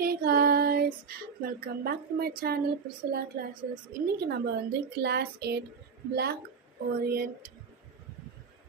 Hey guys, welcome back to my channel Priscilla Classes. இன்னைக்கு நம்ம வந்து class 8 Black Orient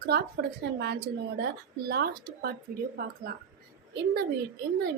Crop Production Mansionோட last part video பார்க்கலாம். இந்த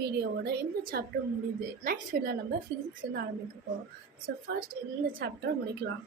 வீடியோவோட இந்த சாப்டர் முடியுது. நெக்ஸ்ட் வீடியோவில் நம்ம ஃபிசிக்ஸ்லேருந்து ஆரம்பிக்க போகிறோம். ஸோ ஃபர்ஸ்ட் இந்த சாப்டரை முடிக்கலாம்.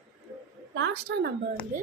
லாஸ்ட்டாக நம்ம வந்து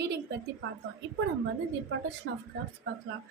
வீடிங் பற்றி பார்த்தோம். இப்போ நம்ம வந்து தி ப்ரொடெக்ஷன் ஆஃப் கிராப்ஸ் பார்க்கலாம்.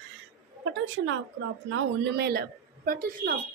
ப்ரொடெக்ஷன் ஆஃப் கிராப்னால் ஒன்றுமே இல்லை. ப்ரொடெக்ஷன் ஆஃப்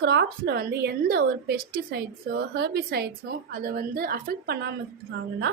கிராப்ஸில் வந்து எந்த ஒரு பெஸ்டிசைட்ஸோ ஹெர்பிசைட்ஸோ அதை வந்து அஃபெக்ட் பண்ணாமல் இருக்காங்கன்னா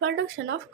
ப்ரொடெக்ஷன் ஆஃப்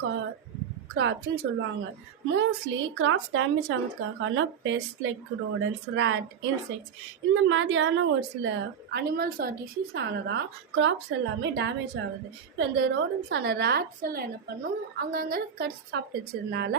கிராப்ஸ்ன்னு சொல்லுவாங்க. மோஸ்ட்லி கிராப்ஸ் டேமேஜ் ஆகிறதுக்கான best like rodents, rate, insects இந்த மாதிரியான ஒரு சில அனிமல்ஸ் ஆர் டிசீஸ்னால தான் கிராப்ஸ் எல்லாமே டேமேஜ் ஆகுது. இப்போ இந்த ரோடன்ஸான ரேட்ஸ் எல்லாம் என்ன பண்ணும், அங்கங்கே கடிச்சு சாப்பிட்டு வச்சதுனால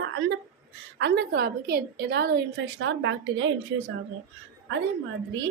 அந்த கிராப்புக்கு ஏதாவது ஒரு இன்ஃபெக்ஷன் ஆர் பாக்டீரியா இன்ஃப்யூஸ் ஆகும். அதே மாதிரி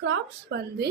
கிராப்ஸ் வந்து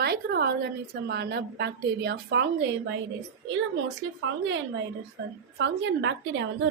மைக்ரோ ஆர்கானிசமான பாக்டீரியா, ஃபங்கை, வைரஸ் இல்லை மோஸ்ட்லி ஃபங்கை அண்ட் பாக்டீரியா வந்து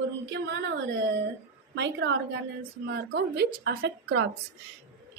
ஒரு முக்கியமான ஒரு மைக்ரோ ஆர்கானிசமாக இருக்கும் விச் அஃபெக்ட் கிராப்ஸ்.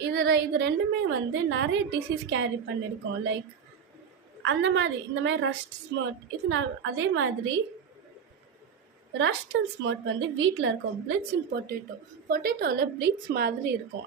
இது ரெண்டுமே வந்து நிறைய டிசீஸ் கேரி பண்ணியிருக்கோம். லைக் இந்த மாதிரி ரஸ்ட், ஸ்மர்ட் அதே மாதிரி ரஸ்ட் அண்ட் ஸ்மர்ட் வந்து வீட்டில் இருக்கும். பிளிட்ஸ் இன் பொட்டேட்டோவில் பிளிட்ஸ் மாதிரி இருக்கும்.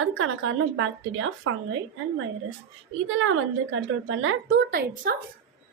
அதுக்கான காரணம் பாக்டீரியா, ஃபங்கை அண்ட் வைரஸ். இதெல்லாம் வந்து கண்ட்ரோல் பண்ண 2 டைப்ஸ் ஆஃப்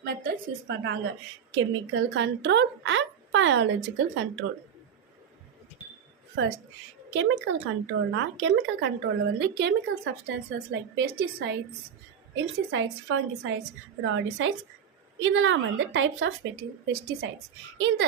மெத்தட்ஸ் யூஸ் பண்ணுறாங்க: chemical control and biological control. First chemical கண்ட்ரோலில் வந்து chemical substances like pesticides, insecticides, fungicides, rodenticides இதெல்லாம் வந்து டைப்ஸ் ஆஃப் பெஸ்டிசைட்ஸ். இந்த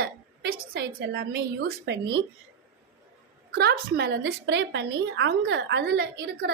பெஸ்டிசைட்ஸ் எல்லாமே யூஸ் பண்ணி கிராப்ஸ் மேலே வந்து ஸ்ப்ரே பண்ணி அதில் இருக்கிற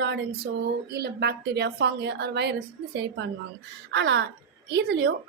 ராடன்ஸோ இல்லை பாக்டீரியா, ஃபங்கை ஆர் வைரஸ் வந்து சரி பண்ணுவாங்க. ஆனால் இதுலேயும்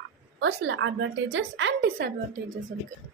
ஒரு சில அட்வான்டேஜஸ் அண்ட் டிஸ்அட்வான்டேஜஸ் இருக்குது.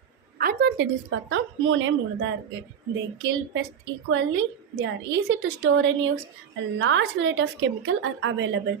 அட்வான்டேஜஸ் பார்த்தா 3 தான் இருக்குது. They kill pests equally, they are easy to store and use, a large variety of chemical are available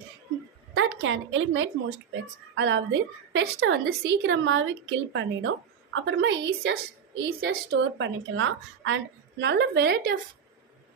that can eliminate most pests. அதாவது பெஸ்ட்டை வந்து சீக்கிரமாகவே கில் பண்ணிடும், அப்புறமா ஈஸியாக ஸ்டோர் பண்ணிக்கலாம், அண்ட் நல்ல வெரைட்டி ஆஃப்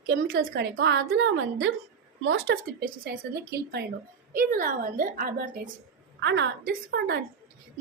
கெமிக்கல்ஸ் கிடைக்கும். அதெல்லாம் வந்து மோஸ்ட் ஆஃப் தி பெஸ்டிசைட்ஸ் வந்து கில் பண்ணிடும். இதெல்லாம் வந்து அட்வான்டேஜ். ஆனால்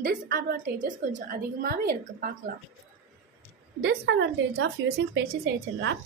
டிஸ்அட்வான்டேஜஸ் கொஞ்சம் அதிகமாகவே இருக்குது. பார்க்கலாம். டிஸ்அட்வான்டேஜ் ஆஃப் யூஸிங் பெஸ்டிசைட்ஸ்னால்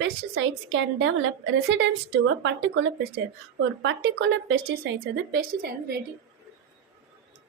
pesticides can develop resistance to a particular pesticide. ஒரு பர்டிகுலர் பெஸ்டிசைட்ஸ் வந்து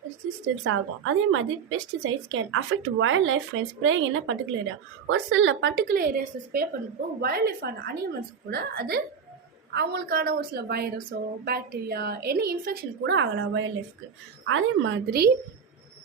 ரெசிஸ்டன்ஸ் ஆகும். அதே மாதிரி pesticides can affect wild life when spraying in a particular area. ஒரு சில பர்டிகுலர் ஏரியாஸில் ஸ்ப்ரே பண்ணுறப்போ வைல்ட் லைஃபான அனிமல்ஸ் கூட அது அவங்களுக்கான ஒரு சில வைரஸோ பாக்டீரியா எனி இன்ஃபெக்ஷன் கூட ஆகலாம் வைல்ட் லைஃப்க்கு. அதே மாதிரி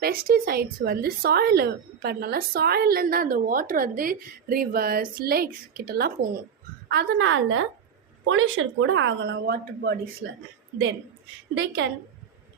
பெஸ்டிசைட்ஸ் வந்து சாயிலில் பண்ணால சாயிலேருந்து அந்த வாட்டர் வந்து ரிவர்ஸ், லேக்ஸ் கிட்டலாம் போகும். அதனால் பொல்யூஷன் கூட ஆகலாம் வாட்டர் பாடிஸில். Then they can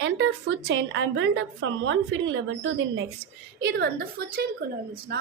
enter food chain and build up from one feeding level to the next. இது வந்து ஃபுட் செயின்குள்ளே வந்துச்சுன்னா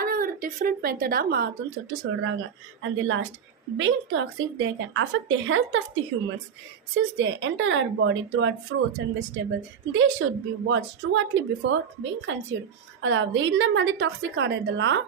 அதை ஒரு டிஃப்ரெண்ட் மெத்தடாக மாற்றும்னு சொல்கிறாங்க. And the last, being toxic, they can affect the health of the humans. Since they enter our body throughout fruits and vegetables, they should be watched thoroughly before being consumed. அதாவது இந்த மாதிரி டாக்ஸிக்கான இதெல்லாம்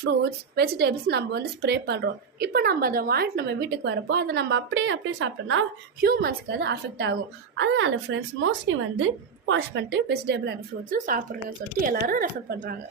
fruits, vegetables நம்ம வந்து spray பண்ணுறோம். இப்போ நம்ம அதை வாங்கிட்டு நம்ம வீட்டுக்கு வரப்போ அதை நம்ம அப்படியே சாப்பிட்டோம்னா ஹியூமன்ஸ்க்கு அது அஃபெக்ட் ஆகும். அதனால் ஃப்ரெண்ட்ஸ் மோஸ்ட்லி வந்து வாஷ் பண்ணிட்டு வெஜிடபிள் அண்ட் ஃப்ரூட்ஸு சாப்பிட்றேன்னு சொல்லிட்டு எல்லோரும் ரெஃபர் பண்ணுறாங்க.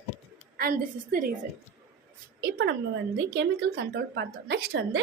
And this is the reason. இப்போ நம்ம வந்து கெமிக்கல் கண்ட்ரோல் பார்த்தோம். நெக்ஸ்ட் வந்து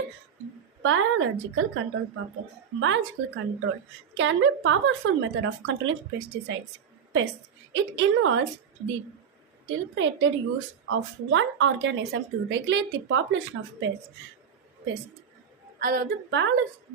பயாலஜிக்கல் கண்ட்ரோல் பார்ப்போம். Biological control can be powerful method of controlling pest. It involves the deliberate use of one organism to regulate the population of pests. அதாவது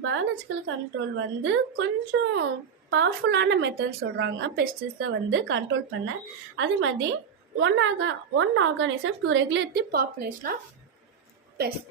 biological control வந்து கொஞ்சம் பவர்ஃபுல்லான மெத்தட் சொல்கிறாங்க பெஸ்டிஸை வந்து control பண்ண. அதே மாதிரி one organism to regulate the population of pests.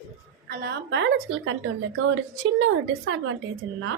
ஆனால் பயாலஜிக்கல் கண்ட்ரோலில் இருக்க ஒரு சின்ன டிஸ்அட்வான்டேஜ் என்னன்னா,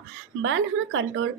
biological control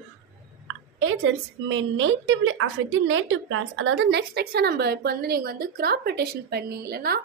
agents may natively affect the native plants. அதாவது நெக்ஸ்ட்டாக நம்ம இப்போ வந்து நீங்கள் வந்து கிராப் ரொட்டேஷன் பண்ணி இல்லைன்னா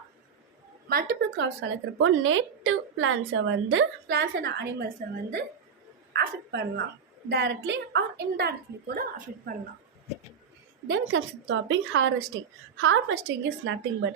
மல்டிபிள் கிராப்ஸ் வளர்க்குறப்போ நேட்டிவ் பிளான்ஸ் அண்ட் அனிமல்ஸை வந்து அஃபெக்ட் பண்ணலாம். டைரக்ட்லி ஆர் இன்டைரக்ட்லி கூட அஃபெக்ட் பண்ணலாம். Then comes the topic harvesting. Harvesting is nothing but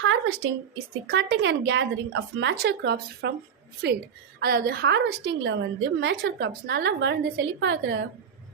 harvesting is the cutting and gathering of mature crops from field. அதாவது ஹார்வெஸ்டிங்கில் வந்து மேச்சர் கிராப்ஸ் நல்லா வளர்ந்து செழிப்பாக இருக்கிற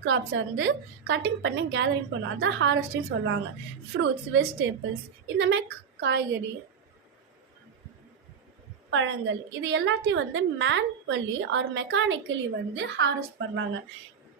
கிராப்ஸை வந்து கட்டிங் பண்ணி கேதரிங் பண்ணும், அதான் ஹார்வெஸ்டிங் சொல்லுவாங்க. ஃப்ரூட்ஸ், வெஜிடபிள்ஸ், இந்தமாதிரி காய்கறி, பழங்கள், இது எல்லாத்தையும் வந்து மேனுவலி ஆர் மெக்கானிக்கலி வந்து ஹார்வெஸ்ட் பண்ணுறாங்க.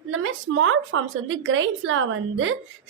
இந்தமாதிரி ஸ்மால் ஃபார்ம்ஸ் வந்து கிரெயின்ஸ்லாம் வந்து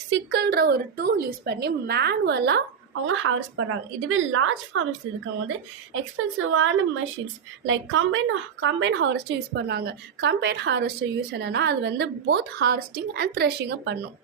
சிக்கல்ன்ற ஒரு டூல் யூஸ் பண்ணி மேனுவலாக அவங்க ஹார்வெஸ்ட் பண்ணுறாங்க. இதுவே லார்ஜ் ஃபார்ம்ஸ் இருக்கவங்க வந்து எக்ஸ்பென்சிவான machines like combine harvester use பண்ணுறாங்க. கம்பைன் ஹார்வெஸ்டர் யூஸ் என்னன்னா அது வந்து போத் ஹார்வெஸ்டிங் அண்ட் த்ரெஷிங்கை பண்ணும்.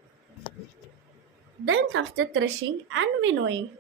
Then comes the threshing and winnowing.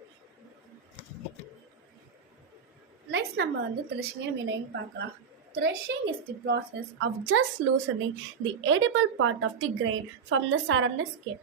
Next நம்ம வந்து த்ரெஷிங் அண்ட் வினோயிங் பார்க்கலாம். Threshing is the process of just loosening the edible part of the grain from the surrounding skin.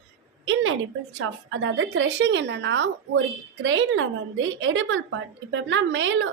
Inedible chaff. அதாவது threshing என்னன்னா ஒரு கிரெயினில் வந்து edible part, இப்போ எப்படின்னா மேலே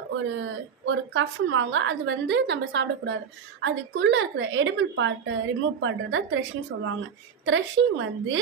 ஒரு கஃப்னு வாங்க, அது வந்து நம்ம சாப்பிடக்கூடாது, அதுக்குள்ளே இருக்கிற எடிபிள் பார்ட்டை ரிமூவ் பண்ணுறதா த்ரெஷிங் சொல்லுவாங்க. த்ரெஷிங் வந்து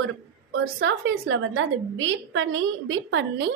ஒரு சர்ஃபேஸில் வந்து அதை பீட் பண்ணி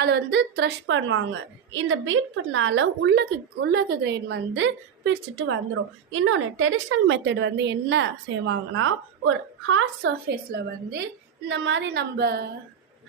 அதை வந்து த்ரெஷ் பண்ணுவாங்க. இந்த பீட் பண்ணால் உள்ளக்கு கிரெயின் வந்து பிரிச்சுட்டு வந்துடும். இன்னொன்று ட்ரெடிஷ்னல் மெத்தட் வந்து என்ன செய்வாங்கன்னா, ஒரு ஹார்ட் சர்ஃபேஸில் வந்து இந்த மாதிரி நம்ம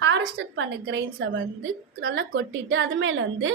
ஹார்வெஸ்ட் பண்ண கிரெயின்ஸை வந்து நல்லா கொட்டிட்டு அது மேலே வந்து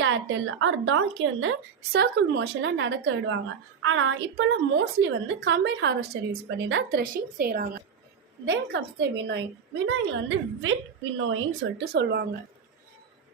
கேட்டில் ஆர் டாங்கி வந்து சர்க்கிள் மோஷனில் நடக்க விடுவாங்க. ஆனால் இப்போல்லாம் மோஸ்ட்லி வந்து கம்பைன் ஹார்வெஸ்டர் யூஸ் பண்ணி தான் த்ரெஷிங் செய்கிறாங்க. தென் கம்ஸ் த வினோயிங். வினோயிங்கில் வந்து விண்ட் வினோயிங் சொல்லிட்டு சொல்லுவாங்க.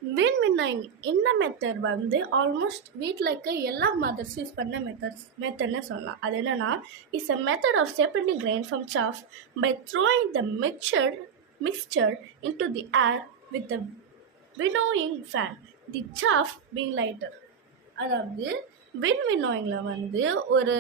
விண்ட் வினோயிங் இந்த மெத்தட் வந்து ஆல்மோஸ்ட் வீட்டில் இருக்க எல்லா மதர்ஸ் யூஸ் பண்ண மெத்தட்னு சொல்லலாம். அது என்னென்னா, it's a method of separating grain from chaff by throwing the mixture into the air with the winnowing fan, the chaff being lighter. அதாவது விண்ட் வினோயிங்கில் வந்து ஒரு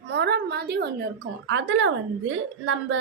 முறம் மாதிரி ஒன்று இருக்கும், அதில் வந்து நம்ம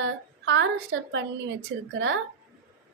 ஹார்வெஸ்டர் பண்ணி வச்சுருக்கிற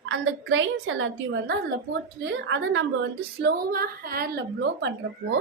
அந்த கிரெயின்ஸ் எல்லாத்தையும் வந்து அதில் போட்டு அதை நம்ம வந்து ஸ்லோவாக ஹேரில் ப்ளோ பண்ணுறப்போ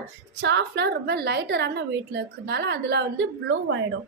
சாஃப்லாம் ரொம்ப லைட்டரான வெயிட்டில் இருக்கிறதுனால அதில் வந்து ப்ளோ ஆகிடும்.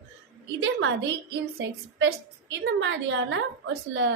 இதே மாதிரி இன்செக்ட்ஸ், பெஸ்ட், இந்த மாதிரியான ஒரு சில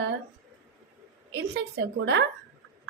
இன்செக்ட்ஸை கூட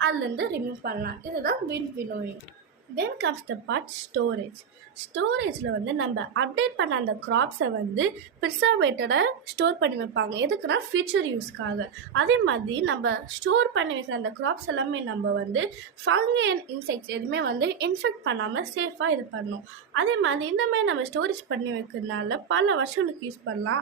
அதுலேருந்து ரிமூவ் பண்ணலாம். இதுதான் wind winnowing. Then comes the part storage. ஸ்டோரேஜில் வந்து நம்ம அப்டேட் பண்ண அந்த க்ராப்ஸை வந்து ப்ரிசர்வேட்டடை ஸ்டோர் பண்ணி வைப்பாங்க. எதுக்குன்னா ஃபியூச்சர் யூஸ்க்காக. அதே மாதிரி நம்ம ஸ்டோர் பண்ணி வைக்கிற அந்த க்ராப்ஸ் எல்லாமே நம்ம வந்து ஃபங்கை அண்ட் இன்செக்ட்ஸ் எதுவுமே வந்து இன்ஃபெக்ட் பண்ணாமல் சேஃபாக இது பண்ணணும். அதே மாதிரி இந்த மாதிரி நம்ம ஸ்டோரேஜ் பண்ணி வைக்கிறதுனால பல வருஷங்களுக்கு யூஸ் பண்ணலாம்.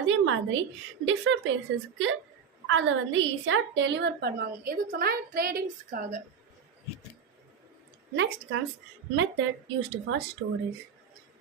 அதே மாதிரி டிஃப்ரெண்ட் பிளேசஸ்க்கு அதை வந்து ஈஸியாக டெலிவர் பண்ணுவாங்க. எதுக்குன்னா ட்ரேடிங்ஸ்க்காக. Next comes method used for storage.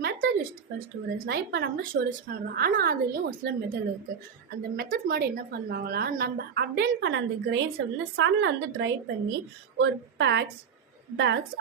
Method used for storage. நான் இப்போ நம்ம ஸ்டோரேஜ் பண்ணுறோம், ஆனால் அதுலேயும் ஒரு சில மெத்தட் இருக்குது. அந்த மெத்தட் மாதிரி என்ன பண்ணுவாங்களா, நம்ம அப்டேட் பண்ண அந்த கிரெயின்ஸை வந்து சன்னில் வந்து ட்ரை பண்ணி ஒரு பேக்ஸ்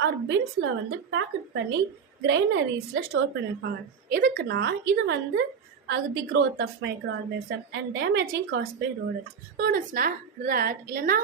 ஆர் பின்ஸில் வந்து பேக்கெட் பண்ணி கிரைனரிஸில் ஸ்டோர் பண்ணியிருப்பாங்க. எதுக்குன்னா இது வந்து the growth of micro organism and damaging caused by ரோடன்ஸ்னால் ரேட் இல்லைன்னா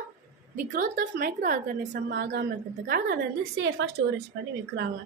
the growth of micro organism ஆகாமல் இருக்கிறதுக்காக அதை வந்து சேஃபாக ஸ்டோரேஜ் பண்ணி வைக்கிறாங்க.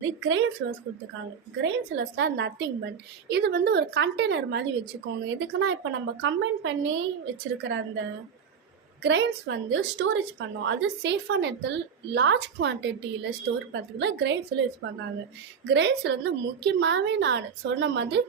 இது கிரெயின் சிலர்ஸ் கொடுத்துருக்காங்க. கிரெயின் சிலர்ஸ்னால் நத்திங் பட் இது வந்து ஒரு கண்டெய்னர் மாதிரி வச்சுக்கோங்க. எதுக்குன்னா இப்போ நம்ம கம்பைன் பண்ணி வச்சுருக்கிற அந்த கிரெயின்ஸ் வந்து ஸ்டோரேஜ் பண்ணோம், அது சேஃபான இடத்துல லார்ஜ் குவான்டிட்டியில் ஸ்டோர் பண்ணுறதுல கிரெயின்ஸில் யூஸ் பண்ணாங்க. கிரெயின்ஸில் வந்து முக்கியமாகவே நான் சொன்ன மாதிரி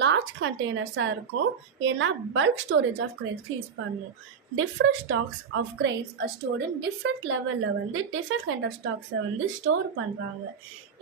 லார்ஜ் கண்டெய்னர்ஸாக இருக்கும், ஏன்னா பல்க் ஸ்டோரேஜ் ஆஃப் கிரெயின்ஸ்க்கு யூஸ் பண்ணணும். Different stocks of grains are stored in different லெவலில் வந்து டிஃப்ரெண்ட் கைண்ட் ஆஃப் ஸ்டாக்ஸை வந்து ஸ்டோர் பண்ணுறாங்க.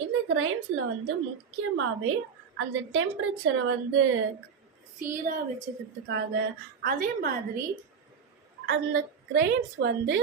இந்த கிரெயின்ஸில் வந்து முக்கியமாகவே அந்த டெம்பரேச்சரை வந்து சீராக வச்சுக்கிறதுக்காக, அதே மாதிரி அந்த கிரெயின்ஸ் வந்து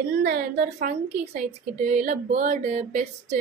எந்த ஒரு ஃபங்கி சைட்ஸ் கிட்ட இல்லை பேர்டு, பெஸ்ட்டு,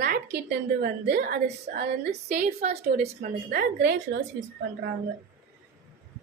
ரேட் கிட்டேருந்து வந்து அதை வந்து சேஃபாக ஸ்டோரேஜ் பண்ணுறதுக்கு தான் கிரெயின் சிலோஸ் யூஸ் பண்ணுறாங்க.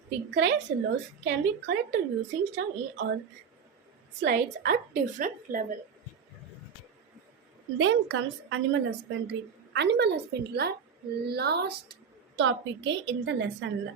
The grain silos can be collected using stung or slides at different level. Then comes animal husbandry. Animal ஹஸ்பண்ட்ரியில் லாஸ்ட் டாப்பிக்கே இந்த லெசனில்.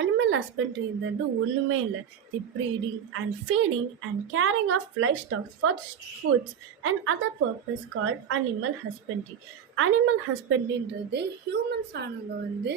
அனிமல் ஹஸ்பண்ட்ரின்றது ஒன்றுமே இல்லை, the breeding and feeding and caring of life stocks for foods and other purpose called animal husbandry. Animal ஹஸ்பண்ட்ரின்றது humans ஆனவங்க வந்து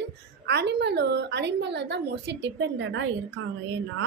அனிமலை தான் மோஸ்ட்லி டிபெண்டடாக இருக்காங்க. ஏன்னா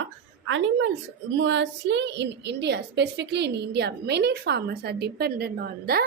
Animals, mostly in India, specifically in India, many farmers are dependent on the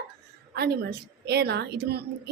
animals. ஏன்னா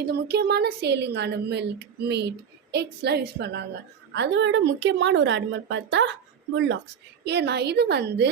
இது முக்கியமான சேலிங்கான milk, meet, எக்ஸ்லாம் use பண்ணாங்க. அதோட முக்கியமான ஒரு அனிமல் பார்த்தா புல்லாக்ஸ். ஏன்னா இது வந்து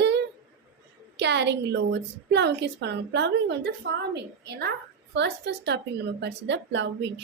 கேரிங் லோட்ஸ், ப்ளவிங் யூஸ் பண்ணுவாங்க. ப்ளவிங் வந்து ஃபார்மிங். ஏன்னா ஃபர்ஸ்ட் டாபிக் நம்ம படிச்சது ப்ளவிங்.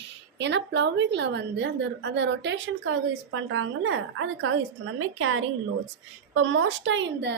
ஏன்னா ப்ளவிங்கில் வந்து அந்த அந்த ரொட்டேஷனுக்காக யூஸ் பண்ணுறாங்கல்ல, அதுக்காக யூஸ் பண்ணாமல் கேரிங் லோட்ஸ். இப்போ மோஸ்ட்டாக இந்த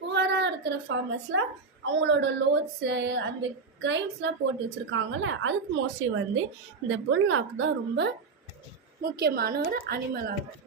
புவராக இருக்கிற ஃபார்மர்ஸ்லாம் அவங்களோட லோட்ஸு அந்த கிரைன்ஸ்லாம் போட்டு வச்சுருக்காங்கல்ல, அதுக்கு மோஸ்ட்லி வந்து இந்த புல்லாக் தான் ரொம்ப முக்கியமான ஒரு அனிமல் ஆகும்.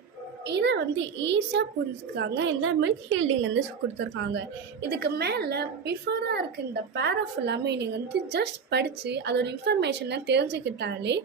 இதை வந்து ஈஸியாக புரிஞ்சுக்காங்க இந்த மில்க் ஹீல்டிங்லேருந்து கொடுத்துருக்காங்க. இதுக்கு மேலே பிஃபோராக இருக்க இந்த பேராஃப் எல்லாமே நீங்கள் வந்து ஜஸ்ட் படித்து அதோட இன்ஃபர்மேஷனை தெரிஞ்சுக்கிட்டாலே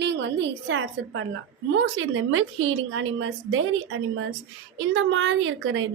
நீங்கள் வந்து ஈஸியாக ஆன்சர் பண்ணலாம். மோஸ்ட்லி இந்த milk yielding animals, dairy animals, இந்த மாதிரி இருக்கிற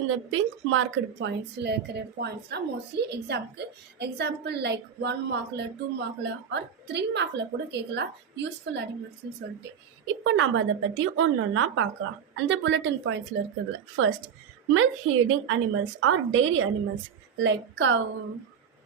இந்த பிங்க் மார்க்கெட் பாயிண்ட்ஸில் இருக்கிற பாயிண்ட்ஸ்லாம் மோஸ்ட்லி எக்ஸாம்பிள் லைக் 1 மார்க்கில் 2 மார்க்கில் ஆர் 3 மார்க்கில் கூட கேட்கலாம் யூஸ்ஃபுல் அனிமல்ஸ்ன்னு சொல்லிட்டு. இப்போ நம்ம அதை பற்றி ஒன்றா பார்க்கலாம். அந்த புல்லட்டின் பாயிண்ட்ஸில் இருக்கிறதுல first, milk yielding animals or dairy animals like cow,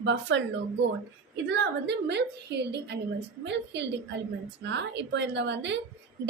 buffalo, goat, இதெல்லாம் வந்து milk yielding animals. Milk yielding அனிமல்ஸ்னால் இப்போ இந்த வந்து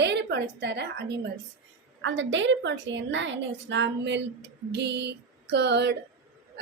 டெய்ரி ப்ராடக்ட்ஸ் தர அனிமல்ஸ். அந்த டெய்ரி ப்ராடக்ட்ஸில் என்ன வச்சுன்னா milk, ghee, curd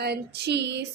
and cheese,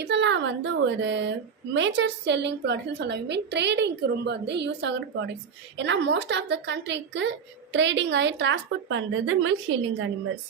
இதெல்லாம் வந்து ஒரு மேஜர் செல்லிங் ப்ராடக்ட்ஸ்னு சொல்லலாம். மீன் ட்ரேடிங்க்கு ரொம்ப வந்து யூஸ் ஆகிற ப்ராடக்ட்ஸ். ஏன்னா மோஸ்ட் ஆஃப் த கண்ட்ரிக்கு ட்ரேடிங் ஆகி டிரான்ஸ்போர்ட் பண்ணுறது milk yielding animals.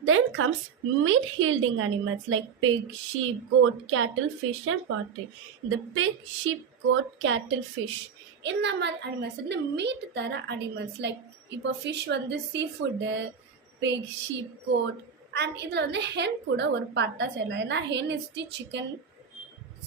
Then comes meat yielding animals like pig, sheep, goat, cattle, fish and poultry. The pig, sheep, goat, cattle, fish, இந்த மாதிரி அனிமல்ஸ் வந்து மீட் தர அனிமல்ஸ். லைக் இப்போ fish வந்து sea food, pig, sheep, goat and இதில் வந்து hen கூட ஒரு பார்ட்டாக செய்யலாம். ஏன்னா hen is the chicken.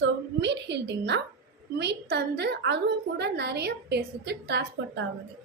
So meat ஹீல்டிங்னா மீட் தந்து அதுவும் கூட நிறைய பேஸுக்கு டிரான்ஸ்போர்ட் ஆகுது.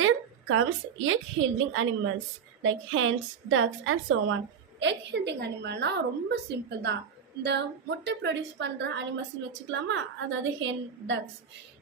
தென் comes egg yielding animals like hens, ducks and so on. egg yielding animalனா ரொம்ப சிம்பிள் தான். இந்த முட்டை ப்ரொடியூஸ் பண்ணுற அனிமல்ஸ்னு வச்சுக்கலாமா, அதாவது ஹென், டக்ஸ்.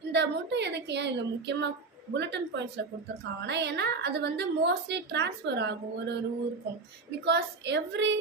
இந்த முட்டை எதுக்கு ஏன் இதில் முக்கியமாக புல்லட்டின் பாயிண்ட்ஸில் கொடுத்துருக்காங்கன்னா, ஏன்னா அது வந்து மோஸ்ட்லி ட்ரான்ஸ்ஃபர் ஆகும் ஒரு ஊருக்கும். Because every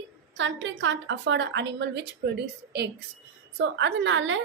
country can't afford animal which produce X. So அதனால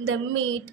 இந்த மீட்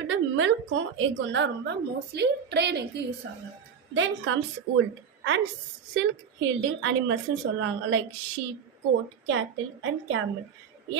விட்டு மில்க்கும் எக்கும் தான் ரொம்ப மோஸ்ட்லி ட்ரேடிங்க்கு யூஸ் ஆகும். Then comes wool and silk yielding அனிமல்ஸ்ன்னு சொல்லுவாங்க like sheep, goat, cattle and camel.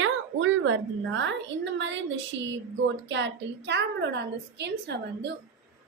ஏன் உள் வருதுன்னா இந்த மாதிரி இந்த ஷீப், கோட், கேட்டில், கேமலோட அந்த ஸ்கின்ஸை வந்து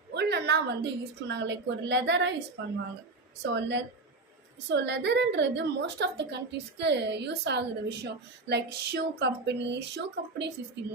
உள்ளன்னா வந்து யூஸ் பண்ணுவாங்க. லைக் ஒரு லெதராக யூஸ் பண்ணுவாங்க. ஸோ லெதருன்றது மோஸ்ட் ஆஃப் த கண்ட்ரீஸ்க்கு யூஸ் ஆகுற விஷயம். Like shoe companies is the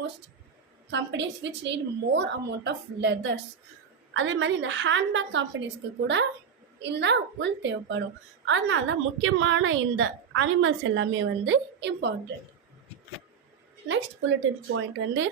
most companies which need more amount of leathers. அதே மாதிரி இந்த ஹேண்ட்பேக் கம்பெனிஸ்க்கு கூட இந்த உள் தேவைப்படும். அதனால முக்கியமான இந்த அனிமல்ஸ் எல்லாமே வந்து இம்பார்ட்டண்ட். நெக்ஸ்ட் புல்லட்டின் பாயிண்ட் வந்து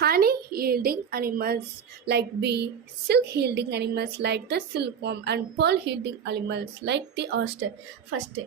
honey yielding animals like bee, silk yielding animals like the silkworm and pearl yielding animals like the oyster. First,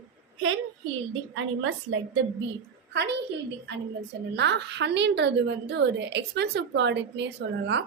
hen yielding animals like the bee. Honey ஹீல்டிங் animals என்னென்னா, ஹனின்றது வந்து ஒரு expensive ப்ராடக்ட்னே சொல்லலாம்.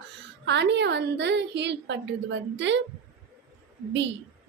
ஹனியை வந்து heel பண்ணுறது வந்து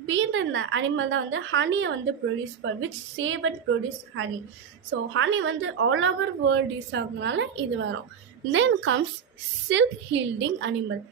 பீன்ற animal தான் வந்து ஹனியை வந்து produce which save and produce honey. So honey வந்து ஆல் ஓவர் வேர்ல்டு யூஸ் ஆகுறதுனால இது வரும். Then comes silk yielding animal.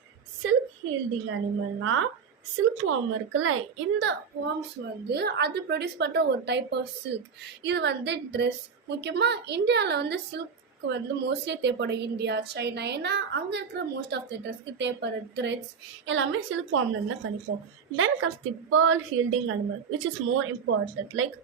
Silk yielding அனிமல்னால் சில்க் வார்ம் இருக்குல்ல, இந்த வார்ம்ஸ் வந்து அது ப்ரொடியூஸ் பண்ணுற ஒரு டைப் ஆஃப் சில்க். இது வந்து ட்ரெஸ், முக்கியமாக இந்தியாவில் வந்து சில்க் வந்து மோஸ்ட்லி தேவைப்படும். இந்தியா, சைனா, ஏன்னா அங்கே இருக்கிற மோஸ்ட் ஆஃப் த ட்ரெஸ்க்கு தேவைப்படுற த்ரெட்ஸ் எல்லாமே சில்க் வார்ம்லேருந்து தான் கிடைக்கும். Then comes the pearl yielding animal which is more important like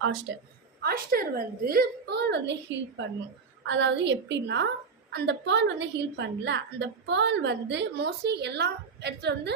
oyster வந்து பேர்ல் வந்து ஹீல் பண்ணும். அதாவது எப்படின்னா, அந்த பேர்ல் வந்து ஹீல் பண்ணல, அந்த பேர்ல் வந்து மோஸ்ட்லி எல்லா இடத்துல வந்து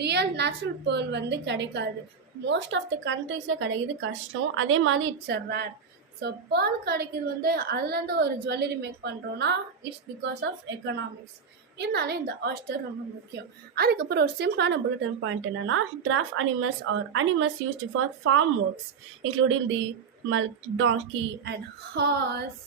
ரியல் நேச்சுரல் பேர்ல் வந்து கிடைக்காது. மோஸ்ட் ஆஃப் த கண்ட்ரீஸில் கிடைக்கிறது கஷ்டம். அதே மாதிரி it's a rare. So pearl கிடைக்கிறது வந்து அதுலேருந்து ஒரு ஜுவல்லரி மேக் பண்ணுறோன்னா இட்ஸ் பிகாஸ் ஆஃப் எக்கனாமிக்ஸ். இதனால இந்த ஆஸ்டர் ரொம்ப முக்கியம். அதுக்கப்புறம் ஒரு சிம்பிளான புல்லட்டின் பாயிண்ட் என்னென்னா, draught animals are animals used for farm works including the milk, donkey and horse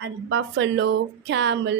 and buffalo, camel,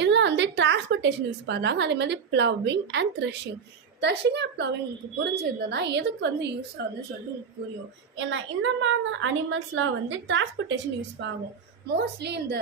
இதெல்லாம் வந்து டிரான்ஸ்போர்ட்டேஷன் யூஸ் பண்ணுறாங்க. அதே மாதிரி ப்ளவிங் அண்ட் த்ரெஷிங். தர்ஷினியா ப்ளவிங் உங்களுக்கு புரிஞ்சிருந்ததுன்னா எதுக்கு வந்து யூஸ் ஆகுதுன்னு சொல்லிட்டு உங்களுக்கு புரியும். ஏன்னா இந்த மாதிரி அனிமல்ஸ்லாம் வந்து டிரான்ஸ்போர்ட்டேஷன் யூஸ் ஆகும். மோஸ்ட்லி இந்த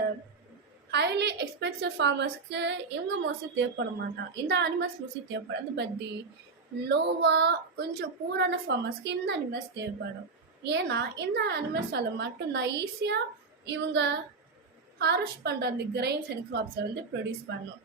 ஹைலி எக்ஸ்பென்சிவ் ஃபார்மர்ஸ்க்கு இவங்க மோஸ்ட்லி தேவைப்பட மாட்டாங்க, இந்த அனிமல்ஸ் மோஸ்ட்லி தேவைப்படாது. பட் தி லோவாக கொஞ்சம் பூரான ஃபார்மர்ஸ்க்கு இந்த அனிமல்ஸ் தேவைப்படும். ஏன்னா இந்த அனிமல்ஸால் மட்டும்தான் ஈஸியாக இவங்க ஹார்வெஸ்ட் பண்ணுற அந்த கிரெயின்ஸ் அண்ட் க்ராப்ஸை வந்து ப்ரொடியூஸ் பண்ணும்.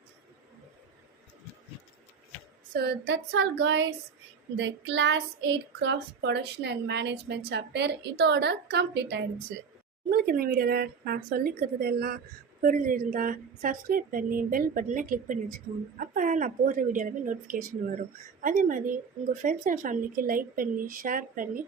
So that's all guys. இந்த class 8 crops production and management chapter இதோட கம்ப்ளீட் ஆயிடுச்சு. உங்களுக்கு இந்த வீடியோவில் நான் சொல்லிக்கிறதெல்லாம் புரிஞ்சிருந்தா சப்ஸ்கிரைப் பண்ணி பெல் பட்டனை கிளிக் பண்ணி வச்சுக்கோங்க. அப்போ தான் நான் போடுற வீடியோவில் நோட்டிஃபிகேஷன் வரும். அதே மாதிரி உங்கள் ஃப்ரெண்ட்ஸ் அண்ட் ஃபேமிலிக்கு லைக் பண்ணி ஷேர் பண்ணி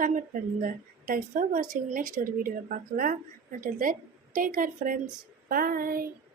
கமெண்ட் பண்ணுங்கள். தேங்க்ஸ் ஃபார் வாட்சிங். நெக்ஸ்ட் ஒரு வீடியோவில் பார்க்கலாம். until that, take care friends. Bye.